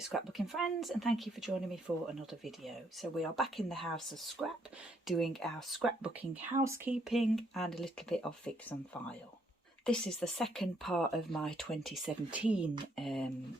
scrapbooking friends, and thank you for joining me for another video. So we are back in the house of scrap doing our scrapbooking housekeeping and a little bit of fix and file. This is the second part of my 2017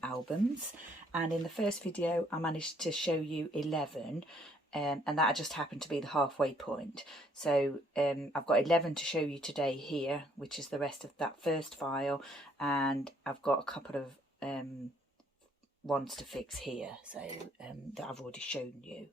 albums, and in the first video I managed to show you 11 and that just happened to be the halfway point. So I've got 11 to show you today here, which is the rest of that first file, and I've got a couple of ones to fix here, so that I've already shown you.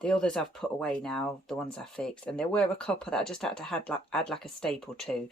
The others I've put away now, the ones I fixed, and there were a couple that I just had to add like a staple to,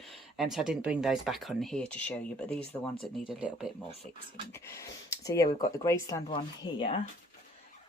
so I didn't bring those back on here to show you, but these are the ones that need a little bit more fixing. So yeah, we've got the Graceland one here,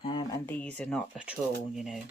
and these are not at all, you know,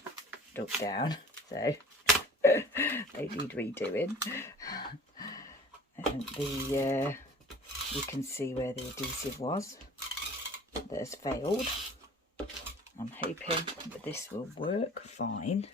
dug down, so they need redoing. And you can see where the adhesive was that has failed. I'm hoping that this will work fine.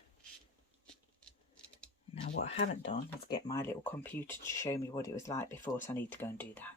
Now what I haven't done is get my little computer to show me what it was like before, so I need to go and do that.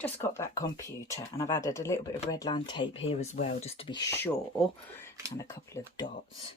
Just got that computer, and I've added a little bit of red line tape here as well, just to be sure, and a couple of dots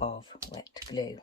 of wet glue.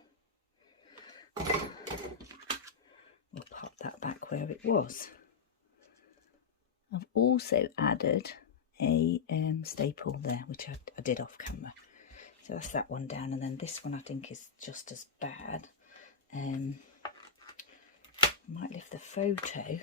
We'll pop that back where it was. I've also added a staple there, which I did off camera. So that's that one down, and then this one I think is just as bad. I might lift the photo,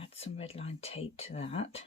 add some red line tape to that.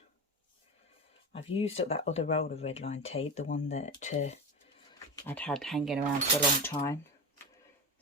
I've used up that other roll of red line tape, the one that I'd had hanging around for a long time,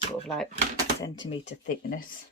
sort of like centimetre thickness,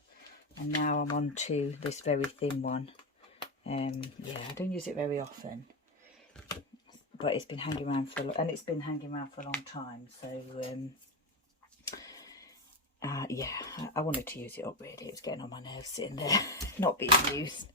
and now I'm on to this very thin one. Yeah, I don't use it very often, but it's been hanging around for a long time, so yeah, I wanted to use it up really. It was getting on my nerves sitting there not being used,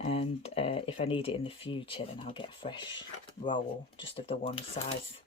and if I need it in the future, then I'll get a fresh roll just of the one size,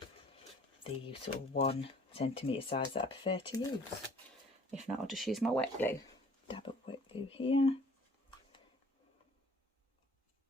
the sort of 1 centimetre size that I prefer to use. If not, I'll just use my wet glue. Dab of wet glue here,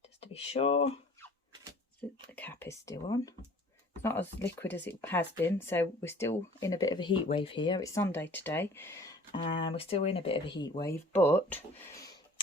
just to be sure. So the cap is still on. It's not as liquid as it has been, so we're still in a bit of a heat wave here. It's Sunday today, and we're still in a bit of a heat wave, but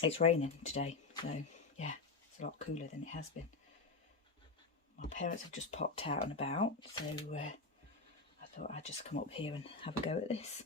it's raining today, so yeah, it's a lot cooler than it has been. My parents have just popped out and about, so I thought I'd just come up here and have a go at this.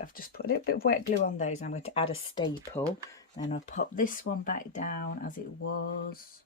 I've just put a little bit of wet glue on those, and I'm going to add a staple. Then I'll pop this one back down as it was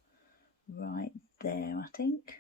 right there, I think.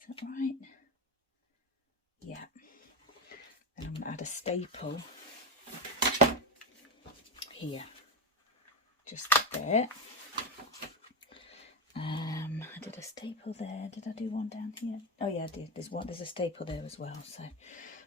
Is that right? Yeah. Then I'm going to add a staple here, just there. I did a staple there. Did I do one down here? Oh yeah, I did. There's a staple there as well. So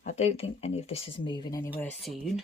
I don't think any of this is moving anywhere soon.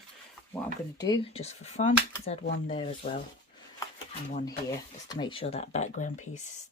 What I'm going to do, just for fun, is add one there as well, and one here, just to make sure that background piece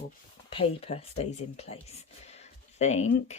or paper stays in place. I think,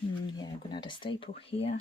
yeah, I'm going to add a staple here,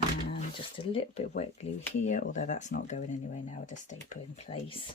and just a little bit of wet glue here, although that's not going anywhere now with a staple in place.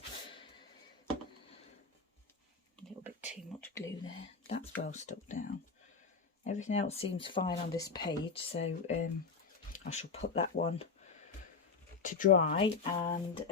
A little bit too much glue there. That's well stuck down. Everything else seems fine on this page, so I shall put that one to dry and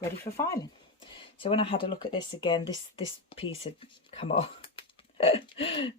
ready for filing. So when I had a look at this again, this piece had come off.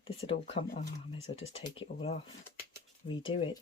This had all come. Oh, I may as well just take it all off, redo it.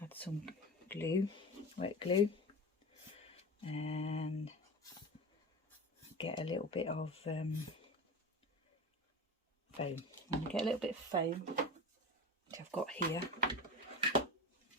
Add some glue, wet glue, and get a little bit of foam. I'm going to get a little bit of foam, which I've got here.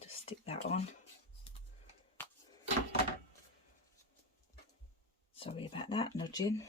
Just stick that on. Sorry about that, nudging.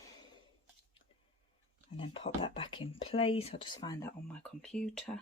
And then pop that back in place. I'll just find that on my computer.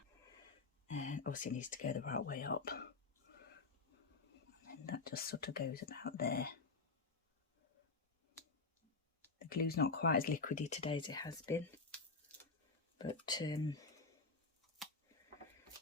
And obviously it needs to go the right way up. And that just sort of goes about there. The glue's not quite as liquidy today as it has been, but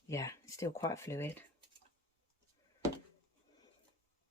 yeah, it's still quite fluid.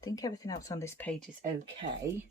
think everything else on this page is okay.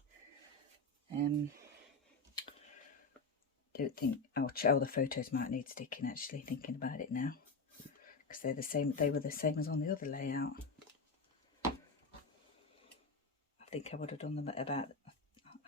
Don't think, oh, the photos might need sticking actually, thinking about it now, because they're the same, they were the same as on the other layout. I think I would have done them at about,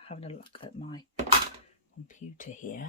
having a look at my computer here.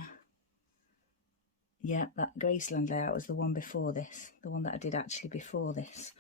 Yeah, that Graceland layout was the one before this, the one that I did actually before this,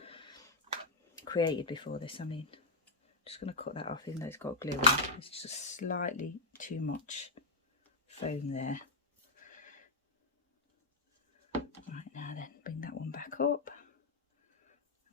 created before this, I mean. Just going to cut that off, even though it's got glue on. It's just slightly too much foam there. Right, now then, bring that one back up.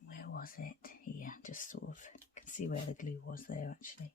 Where was it? Here, just sort of, you can see where the glue was there actually.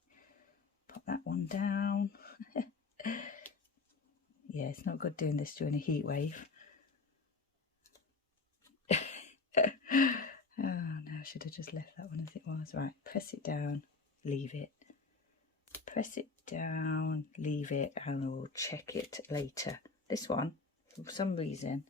Pop that one down. Yeah, it's not good doing this during a heat wave. Oh no, I should have just left that one as it was. Right, press it down, leave it. Press it down, leave it, and we'll check it later. This one, for some reason,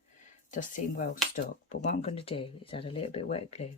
does seem well stuck, but what I'm going to do is add a little bit of wet glue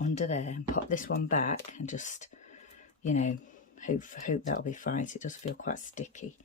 under there and pop this one back and just, you know, hope that'll be fine. So it does feel quite sticky.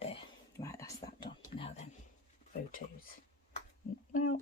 There, right, that's that done. Now then, photos. Well,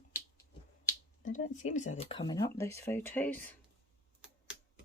they don't seem as though they're coming up, those photos.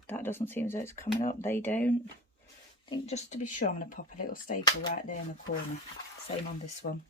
That doesn't seem as though it's coming up, they don't. I think just to be sure, I'm going to pop a little staple right there in the corner. Same on this one.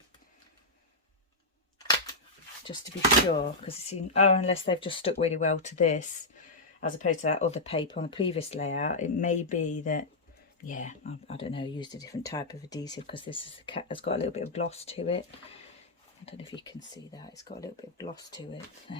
Just to be sure, because it seems, oh, unless they've just stuck really well to this, as opposed to that other paper on the previous layout, it may be that, yeah, I don't know, used a different type of adhesive, because this is has got a little bit of gloss to it. I don't know if you can see that, it's got a little bit of gloss to it, so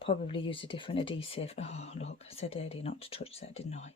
probably use a different adhesive. Oh look, I said earlier not to touch that, didn't I?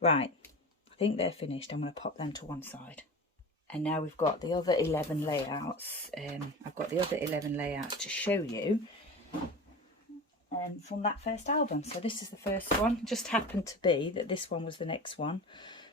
Right, I think they're finished. I'm going to pop them to one side. And now we've got the other 11 layouts. I've got the other 11 layouts to show you from that first album. So this is the first one. It just happened to be that this one was the next one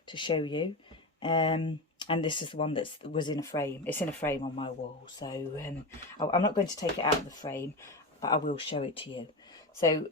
to show you. And this is the one that was in a frame. It's in a frame on my wall. So I'm not going to take it out of the frame, but I will show it to you. So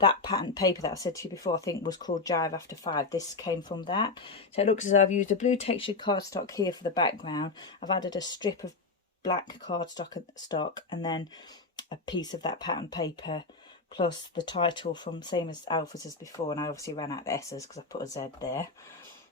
that pattern paper that I said to you before, I think was called Jive After 5. This came from that. So it looks as though I've used a blue textured cardstock here for the background. I've added a strip of black cardstock and then a piece of that pattern paper, plus the title from same as Alpha's as before. And I obviously ran out of S's because I put a Z there.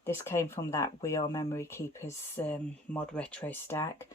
This came from that We Are Memory Keepers mod retro stack.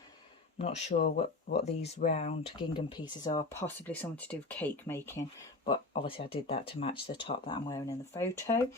Not sure what these round gingham pieces are, possibly something to do with cake making, but obviously I did that to match the top that I'm wearing in the photo.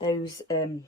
Those Tim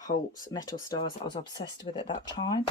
Holtz metal stars that I was obsessed with at that time.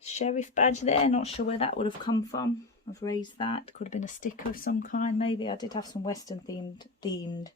Sheriff badge there, not sure where that would have come from. I've raised that, could have been a sticker of some kind maybe. I did have some Western themed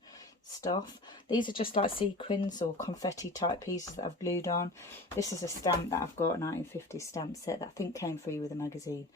stuff. These are just like sequins or confetti type pieces that I've glued on. This is a stamp that I've got, a 1950s stamp set that I think came free with the magazine,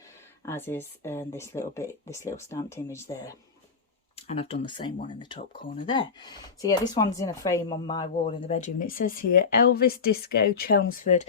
as is this little stamped image there. And I've done the same one in the top corner there. So yeah, this one's in a frame on my wall in the bedroom. It says here Elvis Disco Chelmsford,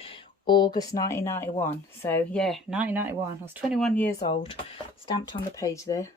August 1991. So yeah, 1991. I was 21 years old. Stamped on the page there.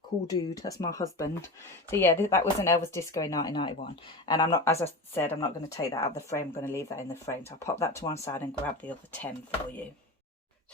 Cool dude, that's my husband. So yeah, that was an Elvis Disco in 1991, and I'm not, as I said, I'm not going to take that out of the frame. I'm going to leave that in the frame. So I'll pop that to one side and grab the other 10 for you.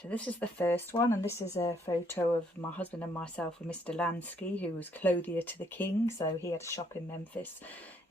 So this is the first one, and this is a photo of my husband and myself with Mr. Lansky, who was clothier to the king. So he had a shop in Memphis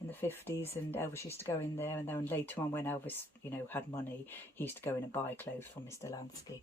in the 50s, and Elvis used to go in there. And then later on, when Elvis, you know, had money, he used to go in and buy clothes from Mr. Lansky.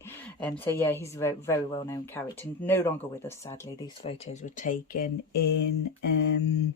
So yeah, he's a very well-known character. No longer with us, sadly. These photos were taken in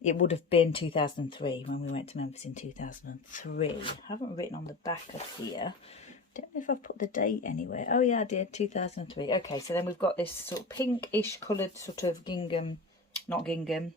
it would have been 2003 when we went to Memphis in 2003. I haven't written on the back of here. Don't know if I've put the date anywhere. Oh yeah, I did, 2003. Okay, so then we've got this sort of pinkish coloured sort of gingham, not gingham.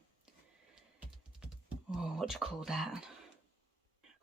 Oh, what do you call that?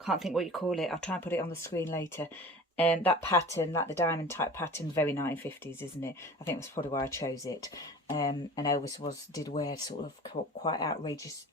Can't think what you call it. I'll try and put it on the screen later. That pattern, like the diamond type pattern, very 1950s, isn't it? I think that's probably why I chose it. And Elvis did wear sort of quite outrageous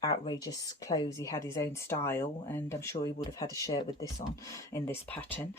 clothes. He had his own style, and I'm sure he would have had a shirt with this on in this pattern.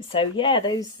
So yeah, those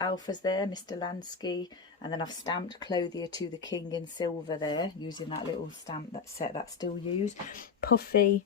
Alphas there, Mr. Lansky And then I've stamped Clothier to the King in silver there, using that little stamp that set that's still used. Puffy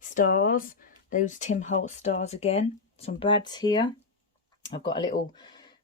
stars, those Tim Holtz stars again. Some brads here. I've got a little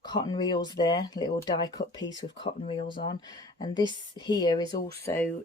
cotton reels there, little die cut piece with cotton reels on. And this here is also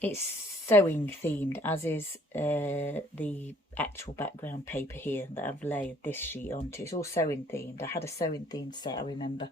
it's sewing themed, as is the actual background paper here that I've laid this sheet onto. It's all sewing themed. I had a sewing themed set, I remember.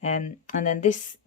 And then this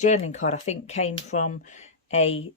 journaling card I think came from a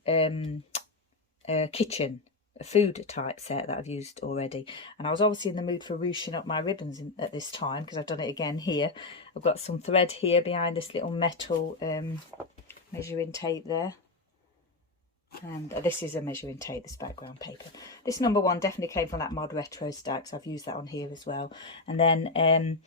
kitchen, a food type set that I've used already. And I was obviously in the mood for ruching up my ribbons at this time, because I've done it again here. I've got some thread here behind this little metal measuring tape there. And this is a measuring tape, this background paper. This number 1 definitely came from that Mod Retro stack, so I've used that on here as well. And then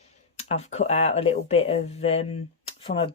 I've cut out a little bit of from a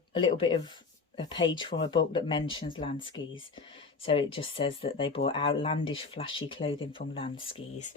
page from a book that mentions land skis. So it just says that they bought outlandish flashy clothing from land skis.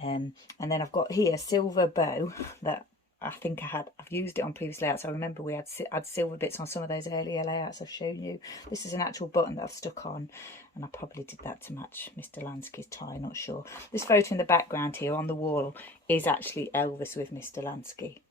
And then I've got here silver bow that I think I've used it on previous layouts. I remember we had silver bits on some of those earlier layouts I've shown you. This is an actual button that I've stuck on, and I probably did that to match Mr. Lansky's tie, not sure. This photo in the background here on the wall is actually Elvis with Mr. Lansky.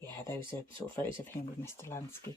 Yeah, those are sort of photos of him with Mr. Lansky.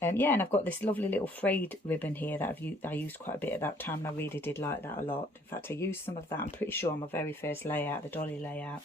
Yeah, and I've got this lovely little frayed ribbon here that I used quite a bit at that time, and I really did like that a lot. In fact, I used some of that, I'm pretty sure, on my very first layout, the dolly layout.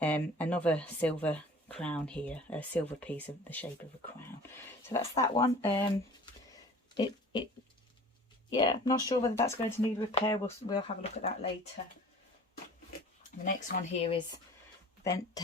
Another silver crown here, a silver piece of the shape of a crown. So that's that one. Yeah, I'm not sure whether that's going to need repair. We'll have a look at that later. The next one here is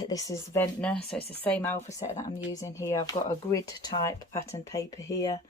this is Ventnor, so it's the same alpha set that I'm using here. I've got a grid type pattern paper here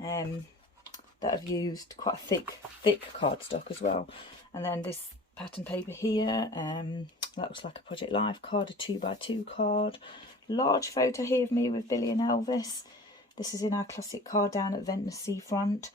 that I've used, quite a thick cardstock as well. And then this pattern paper here, that looks like a Project Life card, a 2x2 card. Large photo here of me with Billy and Elvis. This is in our classic card down at Ventnor Seafront.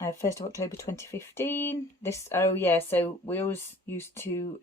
1st of October 2015. Oh yeah, so we always used to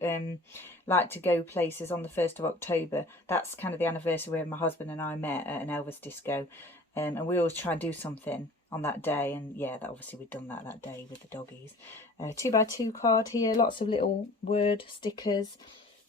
like to go places on the 1st of October. That's kind of the anniversary where my husband and I met at an Elvis disco. And we always try and do something on that day, and yeah, that obviously we'd done that day with the doggies. 2x2 card here, lots of little word stickers,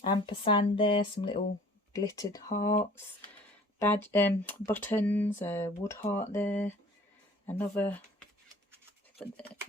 ampersand there, some little glittered hearts, badge, buttons, wood heart there, another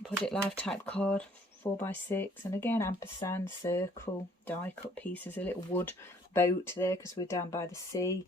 Project Life type card, 4x6, and again ampersand, circle, die cut pieces, a little wood boat there because we're down by the sea.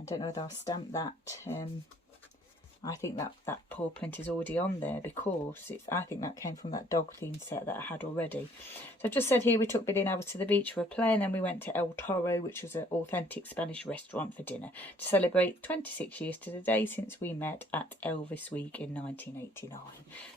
I don't know whether I'll stamp that. I think that paw print is already on there because I think that came from that dog theme set that I had already. So I've just said here we took Billy and Elvis to the beach for a play, and then we went to El Toro, which was an authentic Spanish restaurant, for dinner to celebrate 26 years to the day since we met at Elvis Week in 1989.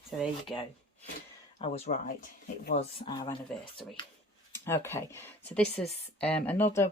So there you go. I was right. It was our anniversary. Okay, so this is another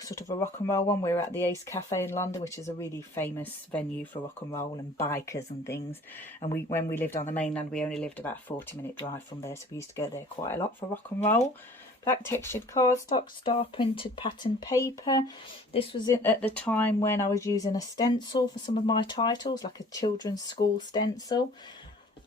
sort of a rock and roll one. We're at the Ace Cafe in London, which is a really famous venue for rock and roll and bikers and things. And when we lived on the mainland, we only lived about a 40-minute drive from there, so we used to go there quite a lot for rock and roll. Black textured cardstock, star printed pattern paper. This was at the time when I was using a stencil for some of my titles, like a children's school stencil.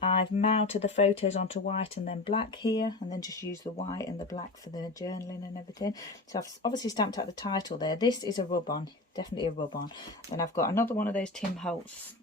I've mounted the photos onto white and then black here, and then just used the white and the black for the journaling and everything. So I've obviously stamped out the title there. This is a rub-on, definitely a rub-on. Then I've got another one of those Tim Holtz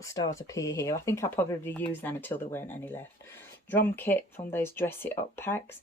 stars appear here. I think I'll probably use them until there weren't any left. Drum kit from those Dress It Up packs.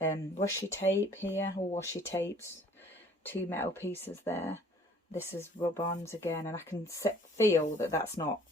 Washi tape here, all washi tapes. 2 metal pieces there. This is rub-ons again, and I can feel that that's not,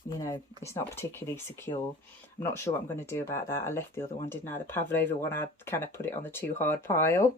it's not particularly secure. I'm not sure what I'm going to do about that. I left the other one, didn't I? The Pavlova one, I kind of put it on the too hard pile.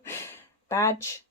Badge,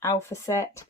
alpha set.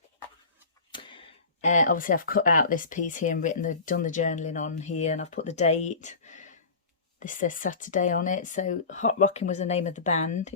Obviously, I've cut out this piece here and done the journaling on here, and I've put the date. This says Saturday on it. So Hot Rockin' was the name of the band,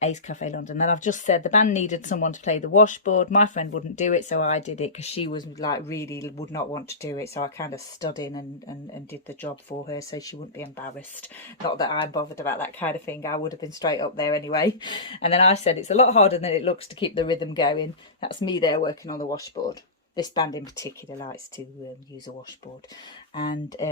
Ace Cafe London. And I've just said the band needed someone to play the washboard. My friend wouldn't do it, so I did it because she was like really would not want to do it. So I kind of stood in and did the job for her so she wouldn't be embarrassed. Not that I'm bothered about that kind of thing. I would have been straight up there anyway. And then I said it's a lot harder than it looks to keep the rhythm going. That's me there working on the washboard. This band in particular likes to use a washboard, and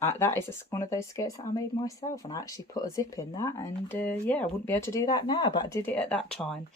that is one of those skirts that I made myself, and I actually put a zip in that, and yeah, I wouldn't be able to do that now, but I did it at that time.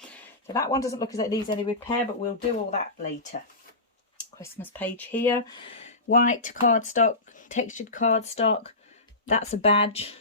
So that one doesn't look as though it needs any repair, but we'll do all that later. Christmas page here, white cardstock, textured cardstock. That's a badge.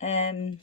Don't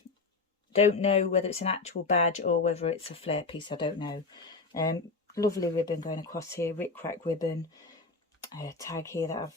know whether it's an actual badge or whether it's a flare piece, I don't know. Lovely ribbon going across here, Rick Crack ribbon, tag here that I've,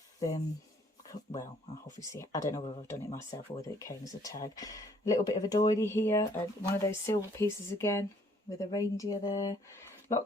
well, obviously, I don't know whether I've done it myself or whether it came as a tag. A little bit of a doily here, one of those silver pieces again, with a reindeer there.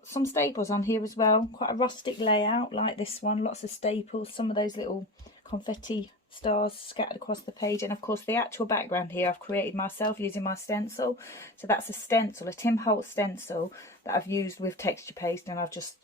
Some staples on here as well, quite a rustic layout like this one, lots of staples, some of those little confetti stars scattered across the page, and of course the actual background here I've created myself using my stencil. So that's a stencil, a Tim Holtz stencil that I've used with texture paste, and I've just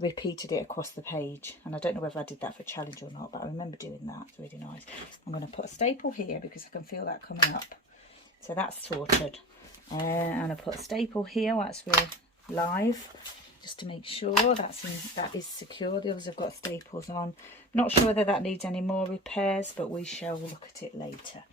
repeated it across the page, and I don't know whether I did that for a challenge or not, but I remember doing that. It's really nice. I'm going to put a staple here because I can feel that coming up, so that's sorted. And I put a staple here whilst we're live, just to make sure that is secure. The others have got staples on. Not sure whether that needs any more repairs, but we shall look at it later.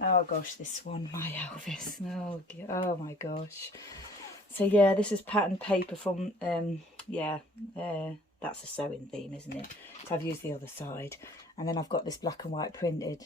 Oh gosh, this one, my Elvis. Oh my gosh. So yeah, this is pattern paper from that's a sewing theme, isn't it? So I've used the other side, and then I've got this black and white printed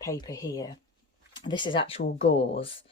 paper here. This is actual gauze.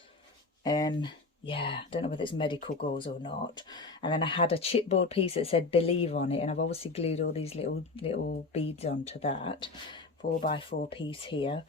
Yeah, I don't know whether it's medical gauze or not. And then I had a chipboard piece that said believe on it, and I've obviously glued all these little beads onto that. 4x4 piece here.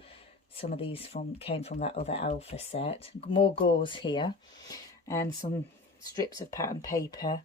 Some of these came from that other Alpha set. More gauze here, and some strips of pattern paper.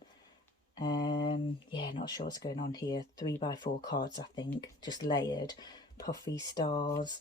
Yeah, not sure what's going on here. 3x4 cards, I think, just layered. Puffy stars.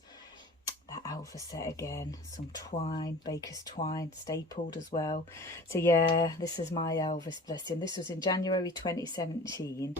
That Alpha set again, some twine, baker's twine, stapled as well. So yeah, this is my Elvis, bless him. This was in January 2017,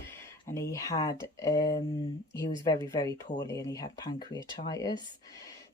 and he had he was very, very poorly, and he had pancreatitis.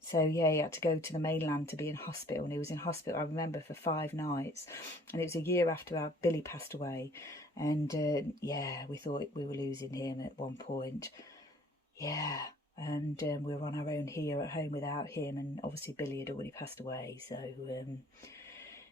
So yeah, he had to go to the mainland to be in hospital, and he was in hospital, I remember, for 5 nights, and it was a year after our Billy passed away. And yeah, we thought we were losing him at one point. Yeah. And we were on our own here at home without him, and obviously Billy had already passed away. So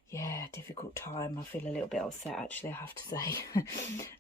yeah, difficult time. I feel a little bit upset, actually, I have to say.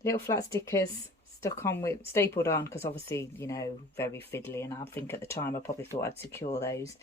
Little flat stickers stuck on with stapled on, because obviously, you know, very fiddly, and I think at the time I probably thought I'd secure those.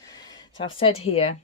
So I've said here,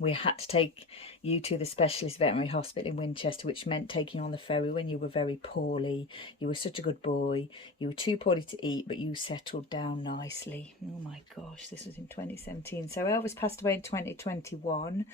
we had to take you to the specialist veterinary hospital in Winchester, which meant taking on the ferry when you were very poorly. You were such a good boy. You were too poorly to eat, but you settled down nicely. Oh my gosh, this was in 2017. So Elvis passed away in 2021.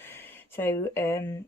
So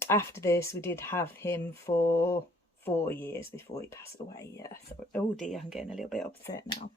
after this, we did have him for 4 years before he passed away. Yeah. So, oh dear, I'm getting a little bit upset now.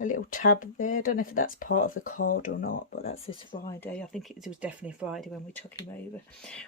A little tab there. I don't know if that's part of the card or not, but that's this Friday. I think it was definitely Friday when we took him over.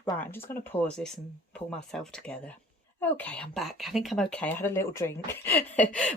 Right, I'm just going to pause this and pull myself together. Okay, I'm back. I think I'm okay. I had a little drink.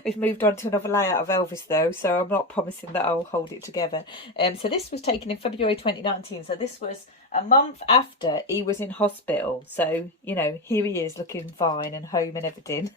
We've moved on to another layout of Elvis though, so I'm not promising that I'll hold it together. So this was taken in February 2019. So this was a month after he was in hospital. So, you know, here he is looking fine and home and everything.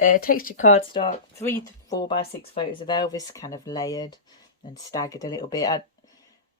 Texture cardstock, 3 to 4x6 photos of Elvis, kind of layered and staggered a little bit.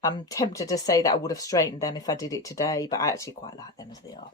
I'm tempted to say that I would have straightened them if I did it today, but I actually quite like them as they are.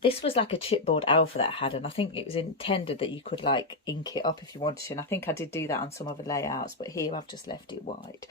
This was like a chipboard Alpha that I had, and I think it was intended that you could like ink it up if you wanted to, and I think I did do that on some other layouts, but here I've just left it white.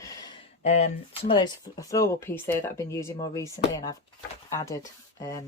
Some of those, a floral piece there that I've been using more recently, and I've added, I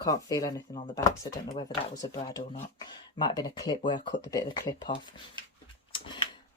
can't feel anything on the back, so I don't know whether that was a brad or not. Might have been a clip where I cut the bit of the clip off.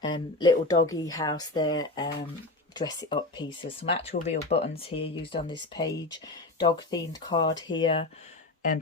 Little doggy house there, dress it up pieces, some actual real buttons here used on this page, dog themed card here.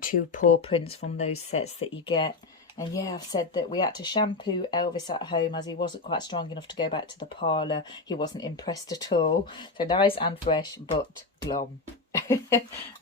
2 paw prints from those sets that you get. And yeah, I've said that we had to shampoo Elvis at home as he wasn't quite strong enough to go back to the parlour. He wasn't impressed at all. So nice and fresh, but glum.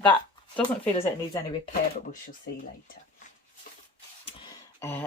That Doesn't feel as it needs any repair, but we shall see later.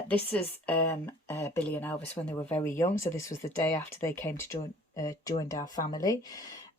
This is Billy and Elvis when they were very young. So this was the day after they came to joined our family.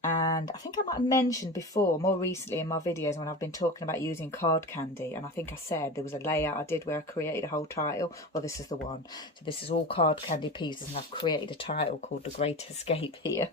And I think I might have mentioned before, more recently in my videos when I've been talking about using card candy. And I think I said there was a layout I did where I created a whole title. Well, this is the one. So this is all card candy pieces, and I've created a title called The Great Escape here.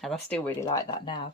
And I still really like that now.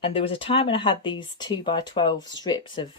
And there was a time when I had these 2x12 strips of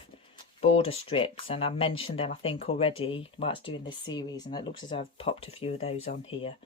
border strips, and I mentioned them I think already whilst doing this series, and it looks as though I've popped a few of those on here,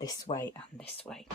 this way and this way.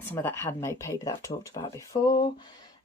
Some of that handmade paper that I've talked about before.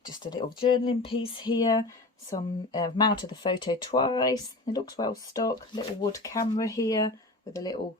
Just a little journaling piece here. Some mounted the photo twice. It looks well stuck. Little wood camera here with a little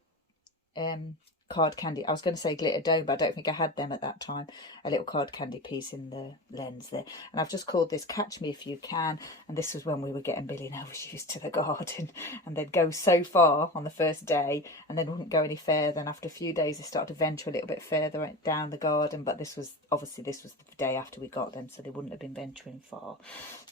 card candy. I was going to say glitter dome, but I don't think I had them at that time. A little card candy piece in the lens there. And I've just called this Catch Me If You Can. And this was when we were getting Billy and Elvis used to the garden. And they'd go so far on the first day and then wouldn't go any further. And after a few days, they started to venture a little bit further down the garden. But this was, obviously, this was the day after we got them, so they wouldn't have been venturing far.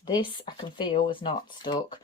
This, I can feel, was not stuck.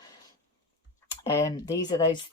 These are those...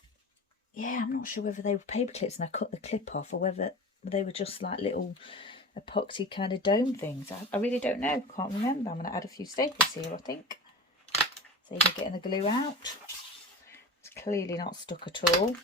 Yeah, I'm not sure whether they were paper clips and I cut the clip off, or whether they were just like little epoxy kind of dome things. I really don't know. Can't remember. I'm going to add a few staples here, I think. So you're getting the glue out. It's clearly not stuck at all.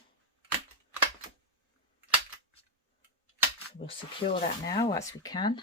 So we'll secure that now as we can.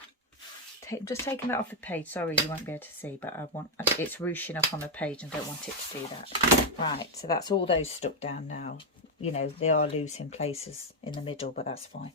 Just taking that off the page. Sorry, you won't be able to see, but it's ruching up on the page and don't want it to do that. Right, so that's all those stuck down now. You know, they are loose in places in the middle, but that's fine.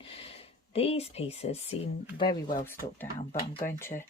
These pieces seem very well stuck down, but I'm going to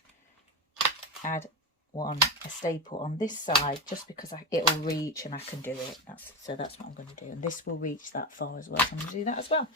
add a staple on this side just because it'll reach and I can do it. So that's what I'm going to do. And this will reach that far as well, so I'm going to do that as well.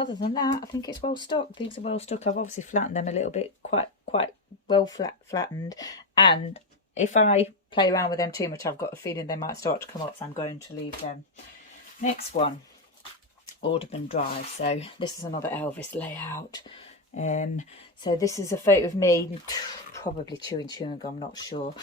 Other than that, I think it's well stuck. These are well stuck. I've obviously flattened them a little bit, quite well flattened. And if I play around with them too much, I've got a feeling they might start to come up, so I'm going to leave them. Next one, Audubon Drive. So this is another Elvis layout. So this is a photo of me, probably chewing gum, not sure,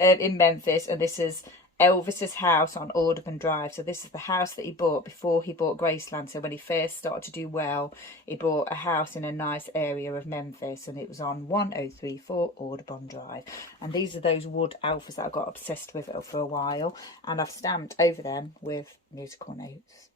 in Memphis. And this is Elvis's house on Audubon Drive. So this is the house that he bought before he bought Graceland. So when he first started to do well, he bought a house in a nice area of Memphis, and it was on 1034 Audubon Drive. And these are those wood alphas that I got obsessed with for a while, and I've stamped over them with musical notes.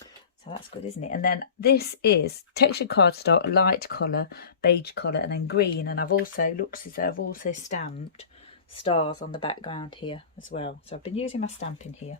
So that's good, isn't it? And then this is textured cardstock, light colour, beige colour, and then green. And I've also, looks as though I've also stamped stars on the background here as well. So I've been using my stamping here.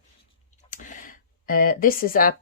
This is I've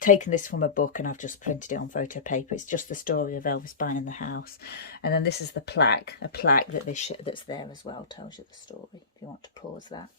taken this from a book and I've just printed it on photo paper. It's just the story of Elvis buying the house. And then this is the plaque, a plaque that that's there as well, tells you the story if you want to pause that.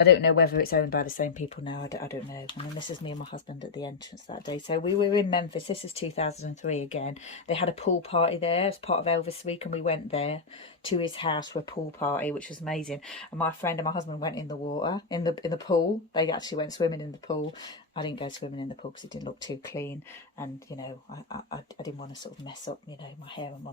I don't know whether it's owned by the same people now. I don't know. And then this is me and my husband at the entrance that day. So we were in Memphis. This is 2003 again. They had a pool party there as part of Elvis Week, and we went there to his house for a pool party, which was amazing. And my friend and my husband went in the water, in the pool. They actually went swimming in the pool. I didn't go swimming in the pool because it didn't look too clean. And, you know, I didn't want to sort of mess up, you know, my hair and my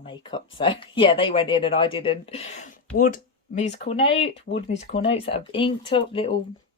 makeup. So, yeah, they went in and I didn't. Wood musical notes that I've inked up,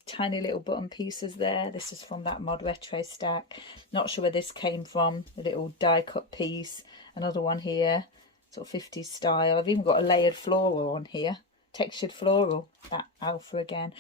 tiny little button pieces there. This is from that Mod Retro stack. Not sure where this came from. A little die cut piece. Another one here, sort of 50s style. I've even got a layered floral on here, textured floral. That alpha again.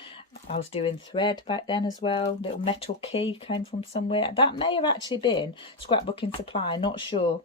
I was doing thread back then as well. Little metal key came from somewhere. That may have actually been scrapbooking supply, not sure.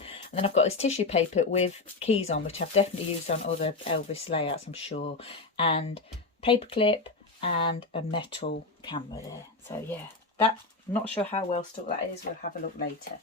And then I've got this tissue paper with keys on, which I've definitely used on other Elvis layouts, I'm sure. And paperclip and a metal camera there. So yeah, I'm not sure how well stuck that is. We'll have a look later.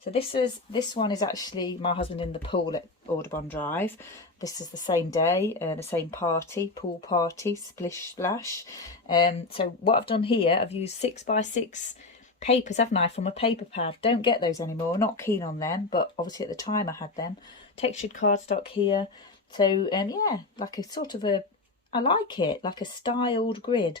So this one is actually my husband in the pool at Audubon Drive. This is the same day, the same party, pool party, splish splash. So what I've done here, I've used 6x6 papers, haven't I, from a paper pad. Don't get those anymore, not keen on them, but obviously at the time I had them. Textured cardstock here. So yeah, like a sort of I like it, like a styled grid.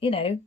You know,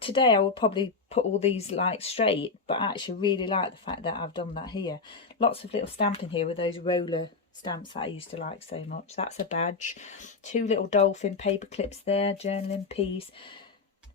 today I would probably put all these like straight, but I actually really like the fact that I've done that here. Lots of little stamping here with those roller stamps that I used to like so much. That's a badge. 2 little dolphin paper clips there, journaling piece,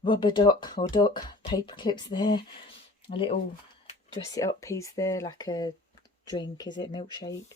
rubber duck or duck paper clips there, a little dress it up piece there, like a drink, is it, milkshake,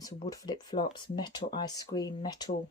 some wood flip flops, metal ice cream, metal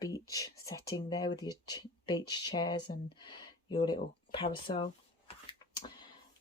beach setting there with your beach chairs and your little parasol,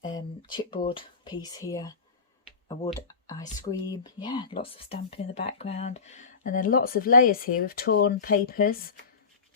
chipboard piece here, a wood ice cream, yeah, lots of stamping in the background, and then lots of layers here with torn papers,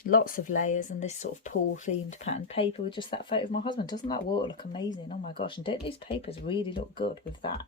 lots of layers, and this sort of pool themed pattern paper with just that photo of my husband. Doesn't that water look amazing? Oh my gosh, and don't these papers really look good with that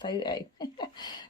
photo?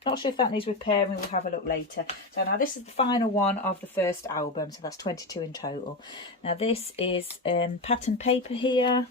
Not sure if that needs repairing, we'll have a look later. So now this is the final one of the first album, so that's 22 in total. Now this is pattern paper here,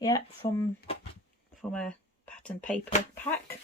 yeah, from a pattern paper pack.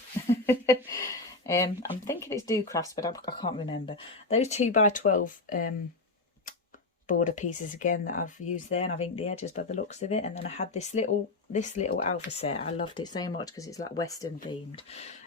I'm thinking it's Do Crafts, but I can't remember. Those 2x12 border pieces again that I've used there, and I've inked the edges by the looks of it. And then I had this little alpha set. I loved it so much because it's like Western themed,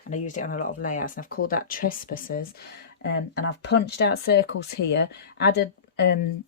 and I used it on a lot of layouts, and I've called that Trespassers. And I've punched out circles here, added a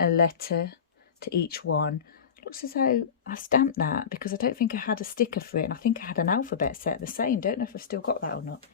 letter to each one. Looks as though I've stamped that because I don't think I had a sticker for it, and I think I had an alphabet set the same. Don't know if I've still got that or not.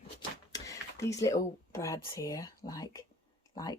These little brads here, like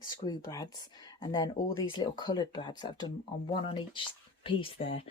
screw brads, and then all these little coloured brads that I've done on one on each piece there.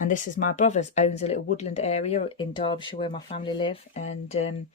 And this is my brother's, owns a little woodland area in Derbyshire where my family live, and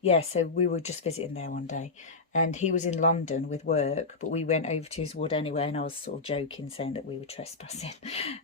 yeah, so we were just visiting there one day, and he was in London with work, but we went over to his wood anyway, and I was sort of joking, saying that we were trespassing.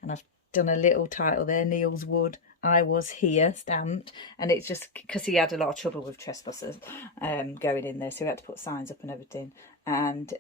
And I've done a little title there, Neil's Wood, I Was Here, stamped. And it's just because he had a lot of trouble with trespassers going in there, so we had to put signs up and everything. And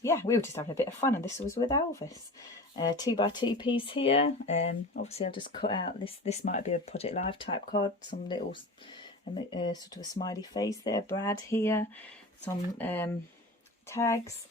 yeah, we were just having a bit of fun, and this was with Elvis. 2x2 piece here. Obviously I've just cut out this might be a Project Live type card, some little sort of a smiley face there, Brad here, some tags,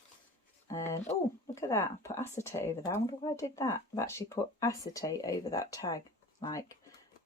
and oh, look at that, I put acetate over that. I wonder why I did that. I've actually put acetate over that tag, like,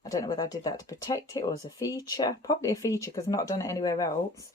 I don't know whether I did that to protect it or as a feature, probably a feature because I've not done it anywhere else.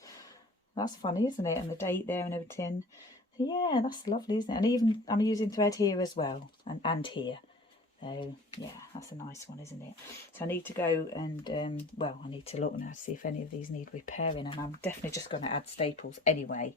That's funny, isn't it? And the date there and everything. So yeah, that's lovely, isn't it? And even I'm using thread here as well, and here. So yeah, that's a nice one, isn't it? So I need to go and well, I need to look now to see if any of these need repairing, and I'm definitely just going to add staples anyway,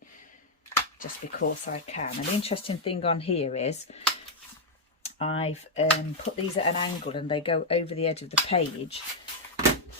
just because I can. And the interesting thing on here is I've put these at an angle, and they go over the edge of the page,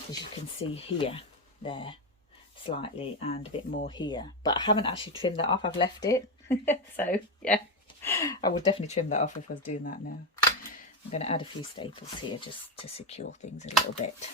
as you can see here, there, slightly, and a bit more here. But I haven't actually trimmed that off, I've left it. So yeah, I would definitely trim that off if I was doing that now. I'm going to add a few staples here just to secure things a little bit.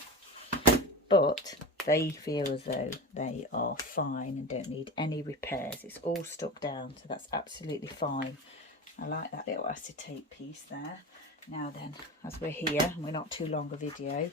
But they feel as though they are fine and don't need any repairs. It's all stuck down, so that's absolutely fine. I like that little acetate piece there. Now then, as we're here, and we're not too long a video,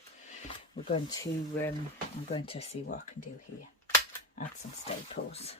we're going to, I'm going to see what I can do here. Add some staples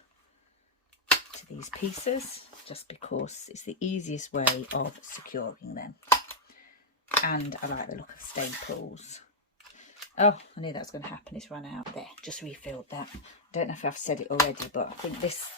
to these pieces, just because it's the easiest way of securing them. And I like the look of staples. Oh, I knew that was going to happen. It's run out. There, just refilled that. I don't know if I've said it already, but I think this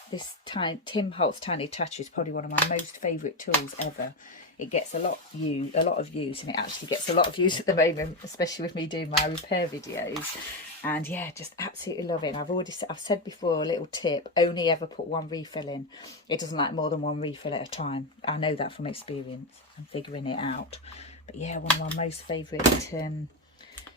Tim Holtz Tiny Tattoo is probably one of my most favourite tools ever. It gets a lot of use, and it actually gets a lot of use at the moment, especially with me doing my repair videos. And yeah, just absolutely love it. And I've said before, a little tip: only ever put one refill in. It doesn't like more than one refill at a time. I know that from experience and figuring it out. But yeah, one of my most favourite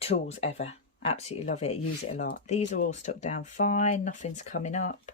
tools ever. Absolutely love it. Use it a lot. These are all stuck down fine. Nothing's coming up.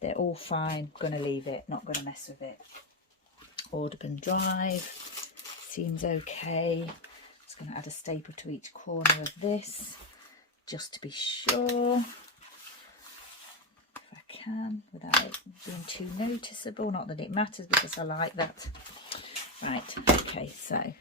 They're all fine. Going to leave it. Not going to mess with it. Audubon Drive. Seems okay. Just going to add a staple to each corner of this, just to be sure. If I can, without it being too noticeable. Not that it matters, because I like that. Right, okay, so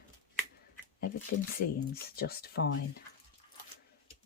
everything seems just fine.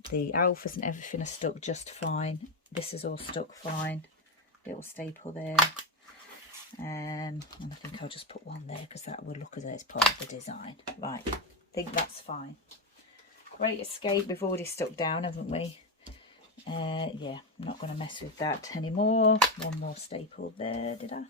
The alphas and everything are stuck just fine. This is all stuck fine. Little staple there. And I think I'll just put one there because that would look as though it's part of the design. Right, I think that's fine. Great Escape, we've already stuck down, haven't we? Yeah, I'm not going to mess with that anymore. One more staple there, did I?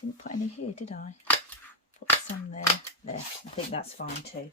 Didn't put any here, did I? Put some there. There, I think that's fine too.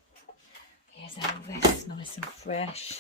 Here's Elvis, nice and fresh.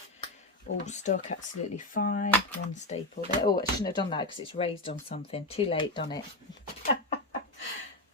All stuck, absolutely fine. One staple there. Oh, I shouldn't have done that because it's raised on something. Too late, done it.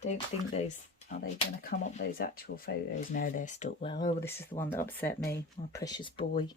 Don't think those... Are they going to come up, those actual photos? No, they're stuck well. Oh, this is the one that upset me. My precious boy.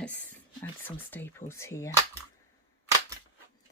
Let's add some staples here.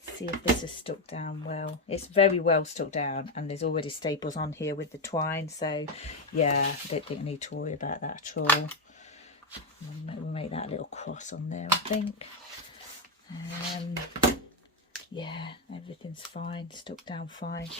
See if this is stuck down well. It's very well stuck down, and there's already staples on here with the twine. So, yeah, I don't think I need to worry about that at all. We'll make that little cross on there, I think. Yeah, everything's fine. Stuck down fine.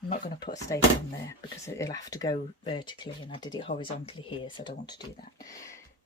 I'm not going to put a staple on there because it'll have to go vertically, and I did it horizontally here, so I don't want to do that.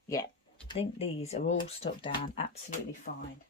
Yeah, I think these are all stuck down absolutely fine.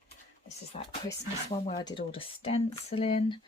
This is that Christmas one where I did all the stenciling.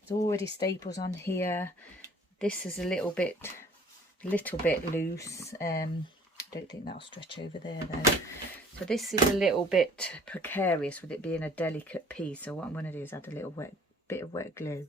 There's already staples on here. This is a little bit loose. Don't think that'll stretch over there though. So this is a little bit precarious with it being a delicate piece. So what I'm going to do is add a little bit of wet glue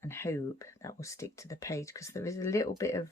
and hope that will stick to the page, because there is a little bit of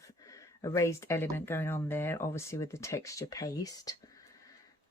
a raised element going on there, obviously with the texture paste,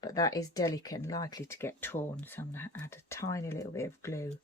but that is delicate and likely to get torn. So I'm going to add a tiny little bit of glue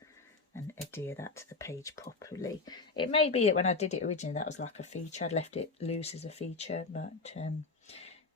and adhere that to the page properly. It may be that when I did it originally that was like a feature, I'd left it loose as a feature, but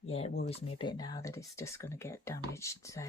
yeah, it worries me a bit now that it's just going to get damaged. So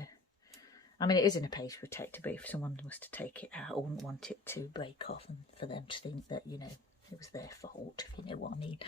I mean, it is in a page protector, but if someone was to take it out, I wouldn't want it to break off and for them to think that, you know, it was their fault, if you know what I mean.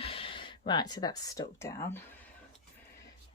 Right, so that's stuck down.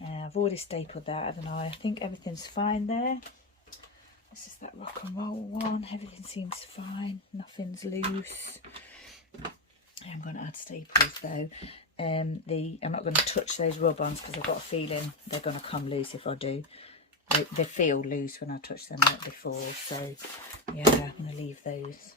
I've already stapled that, haven't I? I think everything's fine there. This is that rock and roll one. Everything seems fine. Nothing's loose. I'm going to add staples though. I'm not going to touch those rub-ons because I've got a feeling they're going to come loose if I do. They feel loose when I touch them like before, so yeah, I'm going to leave those.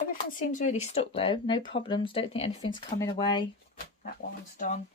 Everything seems really stuck though, no problems, don't think anything's coming away. That one's done.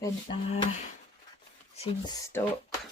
Then seems stuck.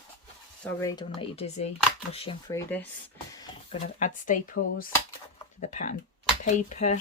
Sorry, don't want to make you dizzy rushing through this. I'm going to add staples to the pattern paper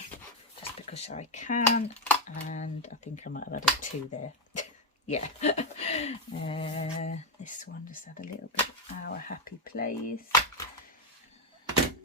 just because I can, and I think I might have added 2 there. Yeah. This one, just add a little bit of Our Happy Place.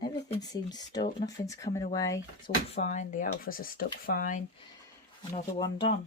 Everything seems stuck, nothing's coming away, it's all fine. The alphas are stuck fine. Another one done.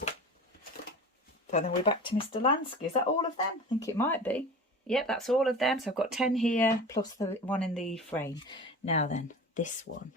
So then we're back to Mr. Lansky. Is that all of them? I think it might be. Yep, that's all of them. So I've got 10 here plus the one in the frame. Now then, this one.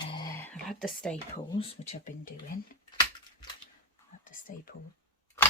I've had the staples, which I've been doing. I've had the staple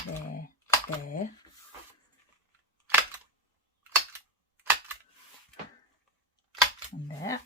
there, there. And there.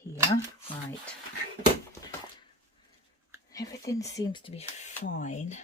Here. Right. Everything seems to be fine.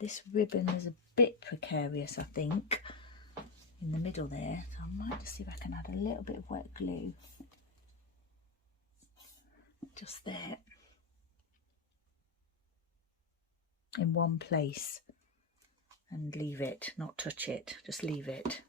This ribbon is a bit precarious, I think, in the middle there. So I might just see if I can add a little bit of wet glue. Just there. In one place. And leave it, not touch it, just leave it.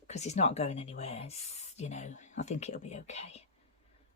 Because it's not going anywhere, it's, you know, I think it'll be okay.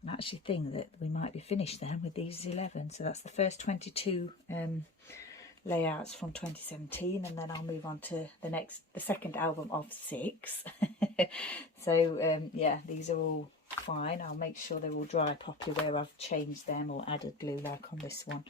And I actually think that we might be finished then with these 11. So that's the first 22 layouts from 2017, and then I'll move on to the second album of 6. So yeah, these are all fine. I'll make sure they're all dry properly where I've changed them or added glue like on this one.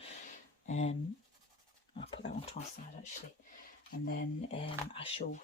I'll put that one to one side actually, and then I shall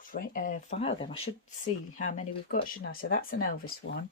file them. I should see how many we've got, shouldn't I? So that's an Elvis one.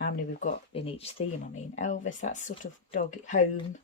How many we've got in each theme? I mean, Elvis, that's sort of dog home,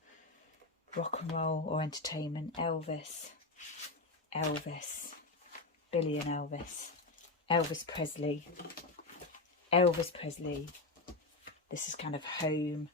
rock and roll or entertainment. Elvis, Elvis, Billy and Elvis, Elvis Presley, Elvis Presley. This is kind of home,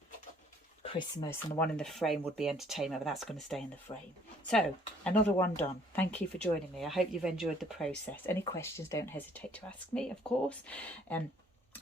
Christmas, and the one in the frame would be entertainment, but that's going to stay in the frame. So another one done. Thank you for joining me. I hope you've enjoyed the process. Any questions, don't hesitate to ask me, of course. And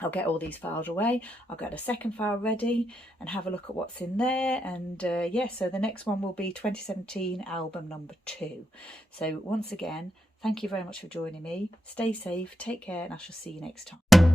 I'll get all these files away. I'll get a second file ready and have a look at what's in there. And yeah, so the next one will be 2017 album number 2. So once again, thank you very much for joining me. Stay safe, take care, and I shall see you next time.